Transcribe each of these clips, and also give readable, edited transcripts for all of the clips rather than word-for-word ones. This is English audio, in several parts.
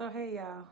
So hey y'all,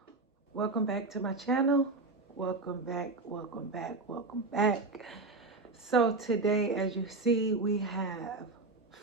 welcome back to my channel. Welcome back, welcome back, welcome back. So today, as you see, we have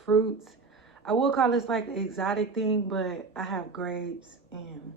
fruits. I will call this like an exotic thing, but I have grapes and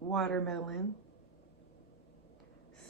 watermelon.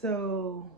So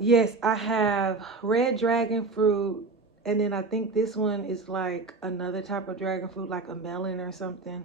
yes, I have red dragon fruit, and then I think this one is like another type of dragon fruit, like a melon or something.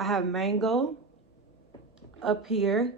I have mango up here.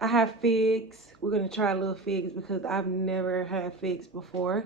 I have figs. We're gonna try a little figs because I've never had figs before.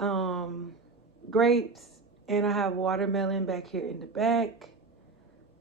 Um, Grapes, and I have watermelon back here in the back.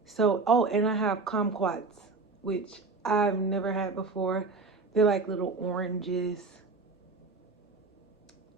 So, oh, and I have kumquats, which I've never had before. They're like little oranges,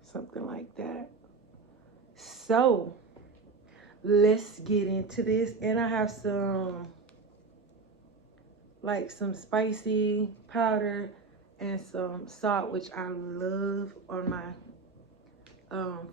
something like that. So, let's get into this. And I have some spicy powder and some salt, which I love on my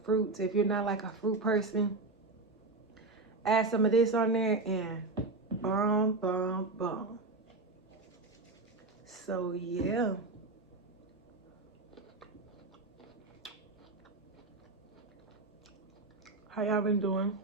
fruits. If you're not like a fruit person, add some of this on there and boom, boom, boom. So yeah. How y'all been doing?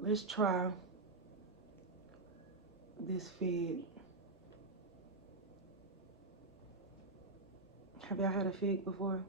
Let's try this fig. Have y'all had a fig before?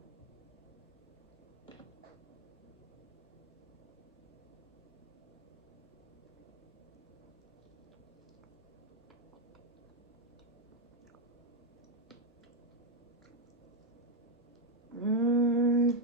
Mm,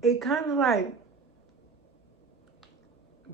it kind of like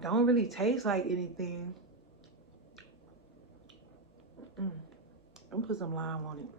don't really taste like anything. I'm gonna put some lime on it.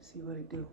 See what it do.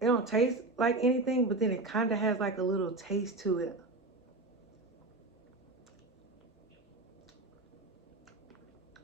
It don't taste like anything, but then it kind of has like a little taste to it.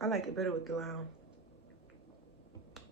I like it better with the lime.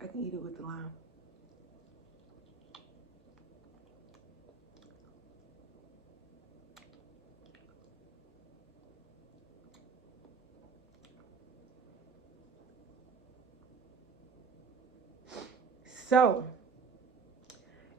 I can eat it with the lime. So,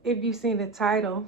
if you've seen the title,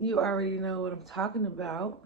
you already know what I'm talking about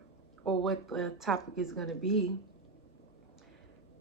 or what the topic is going to be.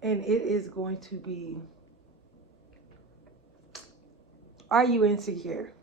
And it is going to be, are you insecure?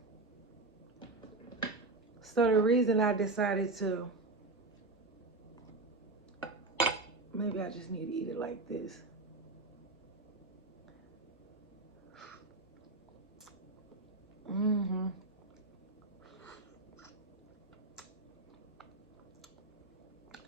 So the reason I decided to, maybe I just need to eat it like this.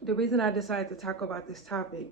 The reason I decided to talk about this topic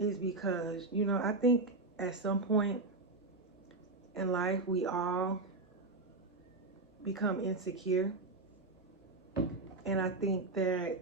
is because, I think at some point in life, we all become insecure. And I think that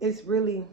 it's really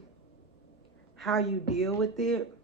how you deal with it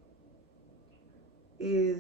is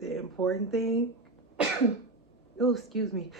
the important thing. Oh, excuse me.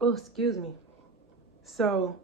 Oh, excuse me. So,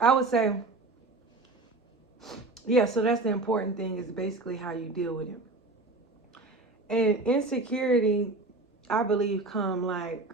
I would say, yeah, so that's the important thing is basically how you deal with it. And insecurity, I believe, come like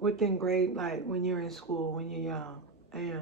within grade, like when you're in school, when you're young. And,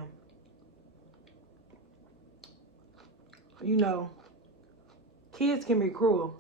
kids can be cruel.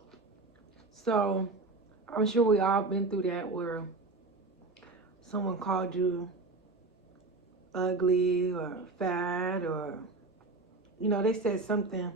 So I'm sure we all been through that where someone called you ugly or fat or, they said something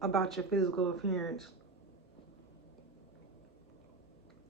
about your physical appearance.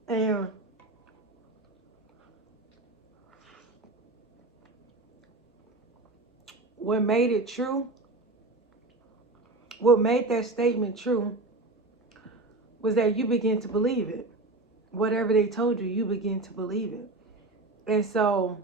And what made it true, what made that statement true was that you begin to believe it. Whatever they told you, you begin to believe it. And so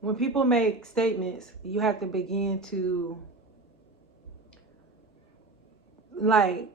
when people make statements, you have to begin to, like,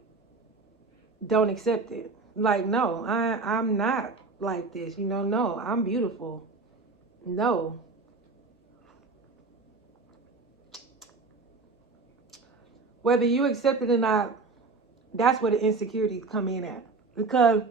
don't accept it. Like, no, I'm not like this. No, I'm beautiful. No. Whether you accept it or not, that's where the insecurities come in at. Because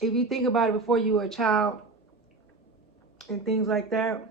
if you think about it, before you were a child and things like that,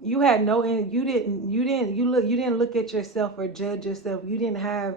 you had no, you didn't look at yourself or judge yourself. You didn't have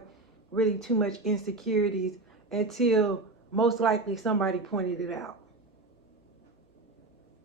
really too much insecurities until most likely somebody pointed it out.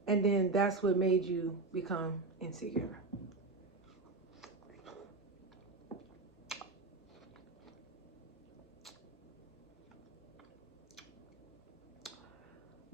And then that's what made you become insecure.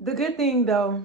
The good thing, though,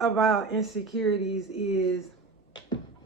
about insecurities is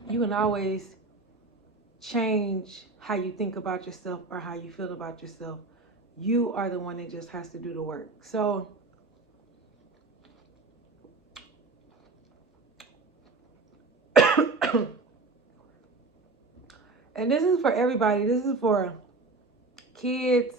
you can always change how you think about yourself or how you feel about yourself. You are the one that just has to do the work. So and this is for everybody. This is for kids,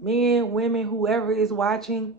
men, women, whoever is watching.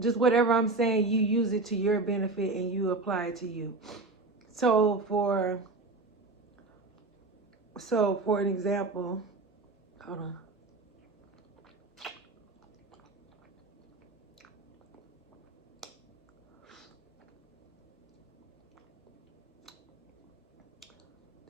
Just whatever I'm saying, you use it to your benefit and you apply it to you. So for an example, hold on.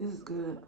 This is good.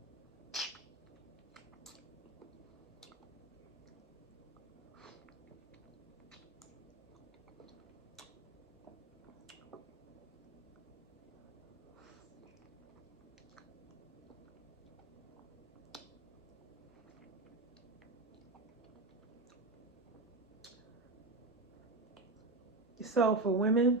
So for women,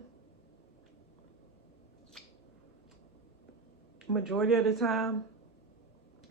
majority of the time,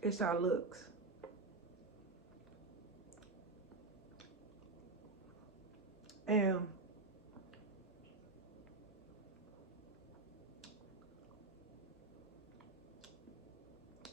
it's our looks. And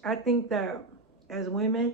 I think that as women,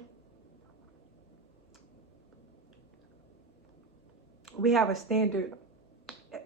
we have a standard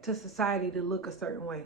to society to look a certain way.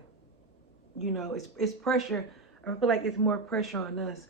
It's pressure. I feel like it's more pressure on us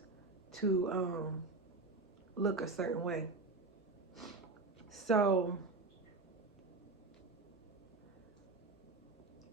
to look a certain way. So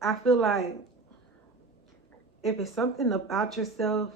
I feel like if it's something about yourself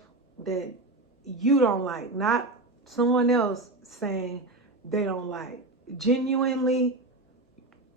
that you don't like, not someone else saying they don't like, genuinely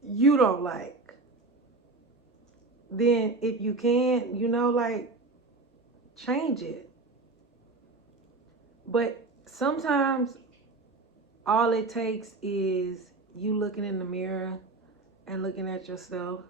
you don't like, then if you can, like, change it. But sometimes all it takes is you looking in the mirror and looking at yourself.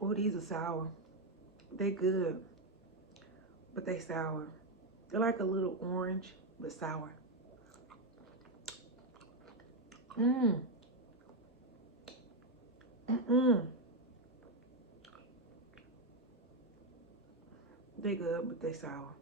Oh, these are sour. They good, but they sour. They're like a little orange, but sour. They good, but they sour.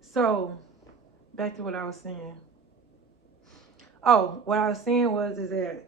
So, back to what I was saying. Oh, what I was saying is that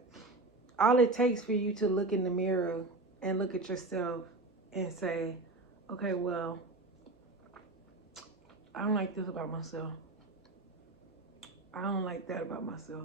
all it takes for you to look in the mirror and look at yourself and say, okay, well, I don't like this about myself. I don't like that about myself.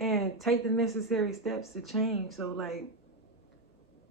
And take the necessary steps to change. So, like,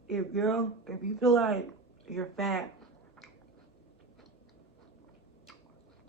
if you feel like you're fat,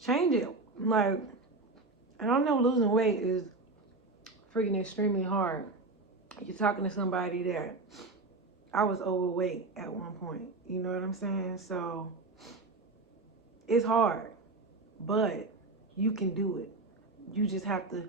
change it. Like, and I know losing weight is freaking extremely hard. You're talking to somebody that I was overweight at one point. You know what I'm saying? So it's hard, but you can do it. You just have to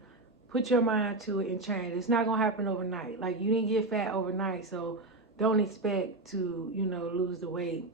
Put your mind to it and change. It's not gonna happen overnight. Like, you didn't get fat overnight, so don't expect to, lose the weight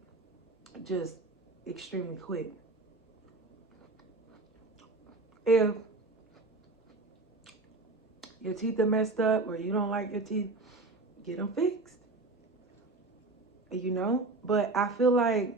just extremely quick. If your teeth are messed up or you don't like your teeth, get them fixed. But I feel like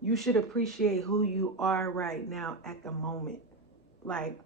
you should appreciate who you are right now at the moment. Like,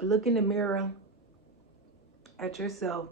look in the mirror at yourself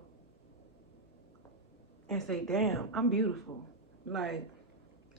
and say, damn, I'm beautiful. Like,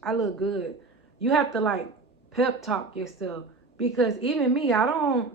I look good. You have to, like, pep talk yourself. Because even me, I don't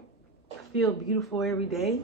feel beautiful every day.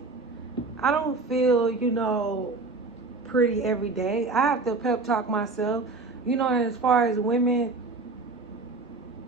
I don't feel, pretty every day. I have to pep talk myself. And as far as women,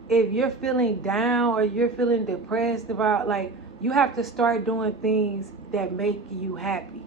if you're feeling down or you're feeling depressed about, like, you have to start doing things that make you happy.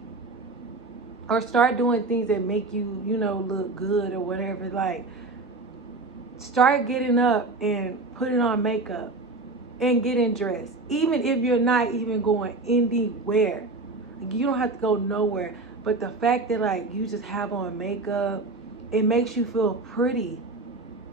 Or start doing things that make you, look good or whatever. Like, start getting up and putting on makeup and getting dressed. Even if you're not even going anywhere. You don't have to go nowhere. But the fact that, like, you just have on makeup, it makes you feel pretty.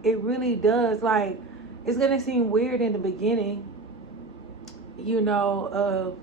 It really does. Like, it's going to seem weird in the beginning, of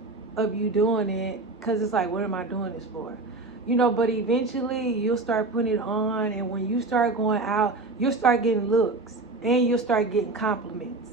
you doing it. Because it's like, what am I doing this for? But eventually you'll start putting it on. And when you start going out, you'll start getting looks. And you'll start getting compliments.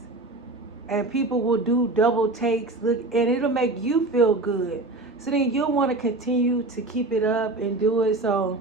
And people will do double takes. Look, and it'll make you feel good. So then you'll want to continue to keep it up and do it. So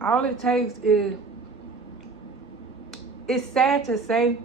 all it takes is, it's sad to say,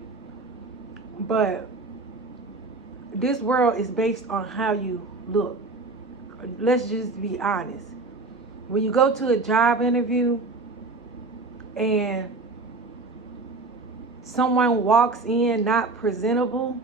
but this world is based on how you look. Let's just be honest. When you go to a job interview and someone walks in not presentable,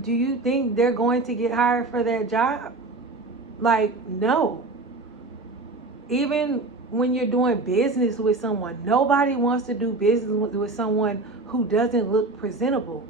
do you think they're going to get hired for that job? Like, no. Even when you're doing business with someone, nobody wants to do business with someone who doesn't look presentable.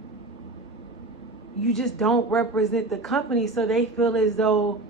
You just don't represent the company, so they feel as though,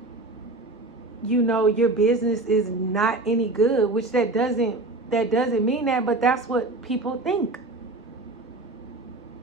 your business is not any good, which that doesn't mean that, but that's what people think.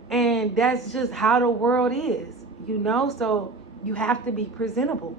And that's just how the world is, so you have to be presentable.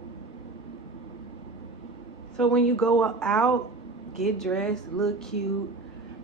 So when you go out, get dressed, look cute.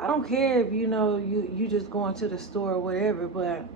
I don't care if, you just going to the store or whatever, but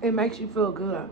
it makes you feel good.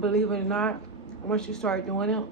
Believe it or not, once you start doing it,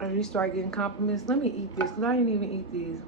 and you start getting compliments. Let me eat this, because I didn't even eat these.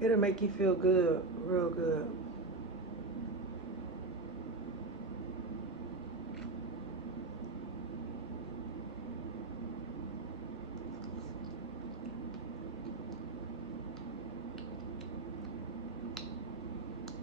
It'll make you feel good, real good.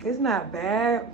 It's not bad.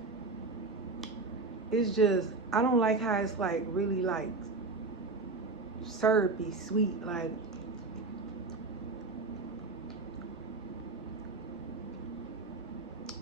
It's just, I don't like how it's like really like syrupy, sweet. Like,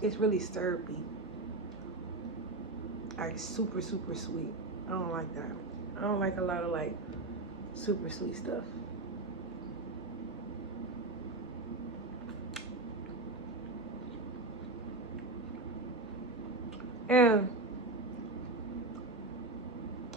it's really syrupy. Like, super, super sweet. I don't like that. I don't like a lot of like super sweet stuff. And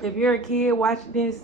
if you're a kid watching this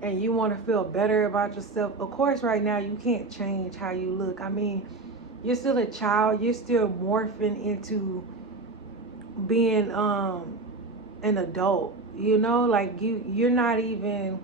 and you want to feel better about yourself, of course right now you can't change how you look. I mean, you're still a child. You're still morphing into being an adult. Like, you're not even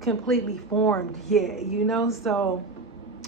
completely formed yet, so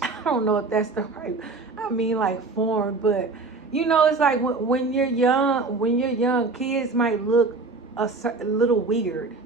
I don't know if that's the right, I mean, like, formed, but it's like when you're young, kids might look a little weird,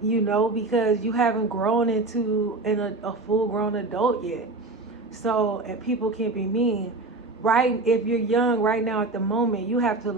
because you haven't grown into a full grown adult yet. So, and people can be mean, right, if you're young right now at the moment, you have to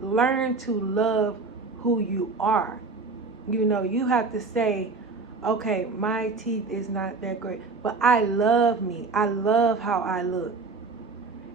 learn to love who you are. You know, you have to say, okay, my teeth is not that great, but I love me. I love how I look.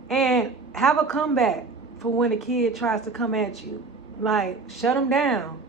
And have a comeback for when a kid tries to come at you. Like, shut them down.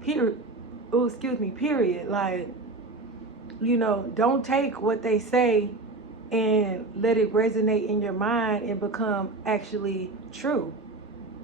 Period. Oh, excuse me, period. Like, you know, don't take what they say and let it resonate in your mind and become actually true.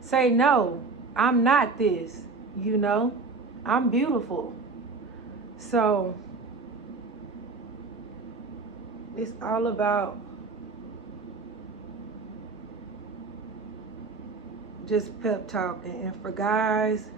Say, no, I'm not this, you know, I'm beautiful. So it's all about just pep talking. And for guys,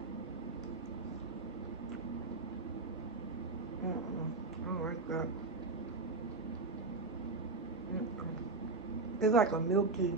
I don't like that. It's like a milky.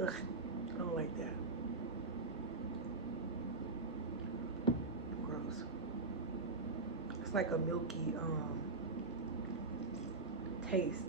Ugh, I don't like that. Gross. It's like a milky taste.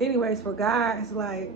Anyways, for guys, like,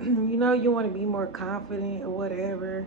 you know, you want to be more confident or whatever,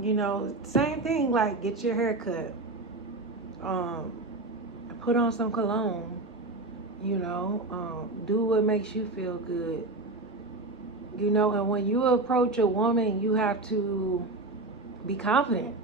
you know, same thing, like, get your hair cut, put on some cologne, you know, do what makes you feel good, you know. And when you approach a woman, you have to be confident.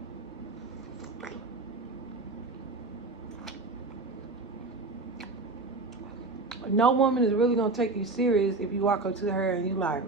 No woman is really gonna take you serious if you walk up to her and you like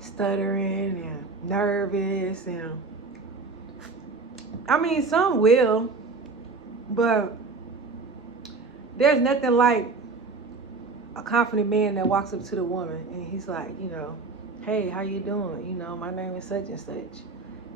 stuttering and nervous. And I mean, some will, but there's nothing like a confident man that walks up to the woman and he's like, you know, hey, how you doing? You know, my name is such and such.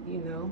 You know,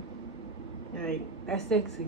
like, that's sexy.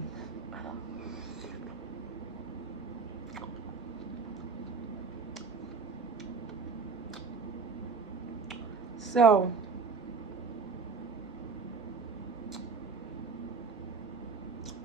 So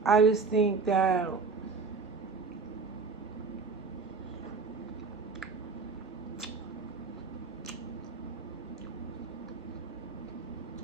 I just think that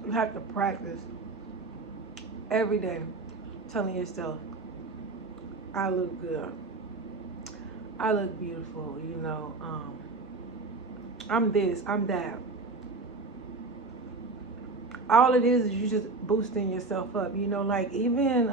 you have to practice every day telling yourself, I look good. I look beautiful, you know. I'm this, I'm that. All it is you just boosting yourself up, you know. Like, even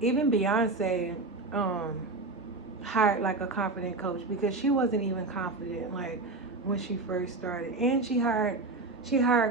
Beyonce hired like a confident coach because she wasn't even confident like when she first started. And she hired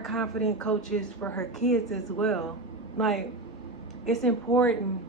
confident coaches for her kids as well. Like, it's important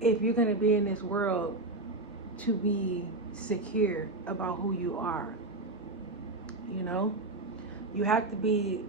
if you're going to be in this world to be secure about who you are. You know, you have to be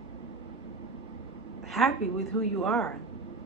happy with who you are.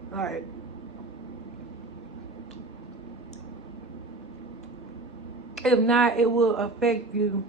Like, if not, it will affect you.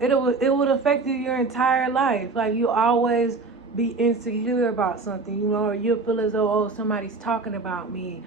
It would affect you your entire life. Like, you always be insecure about something, you know, or you'll feel as though, oh, somebody's talking about me,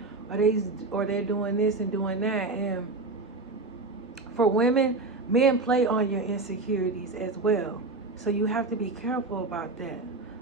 or they're doing this and doing that. And for women, men play on your insecurities as well. So you have to be careful about that.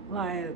Like,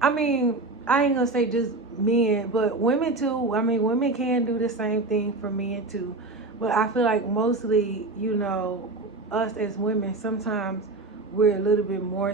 I mean, I ain't gonna say just men, but women too. I mean, women can do the same thing for men too. But I feel like mostly, you know, us as women, sometimes we're a little bit more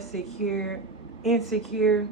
insecure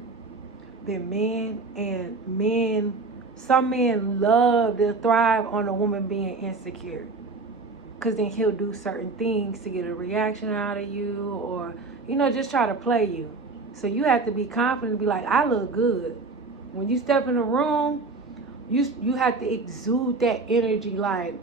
than men. And some men love to thrive on a woman being insecure. Because then he'll do certain things to get a reaction out of you, or, you know, just try to play you. So you have to be confident and be like, I look good. When you step in a room, you have to exude that energy, like,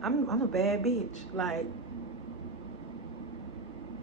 I'm a bad bitch. Like,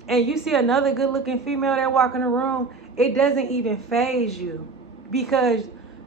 and you see another good looking female that walk in the room, it doesn't even faze you. Because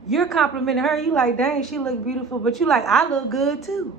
you're complimenting her, you like, dang, she look beautiful, but you like, I look good too.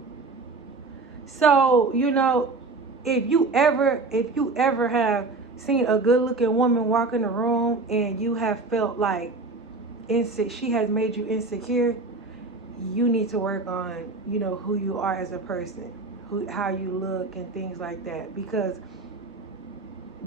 So, you know, if you ever have seen a good looking woman walk in the room and you have felt like she has made you insecure, you need to work on, you know, who you are as a person, how you look and things like that. Because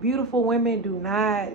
beautiful women do not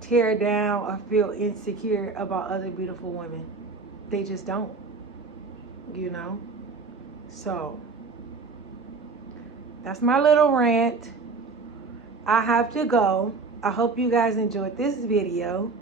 tear down or feel insecure about other beautiful women. They just don't, you know. So that's my little rant. I have to go. I hope you guys enjoyed this video.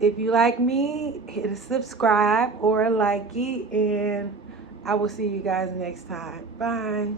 If you like me, hit a subscribe or a likey, and I will see you guys next time. Bye.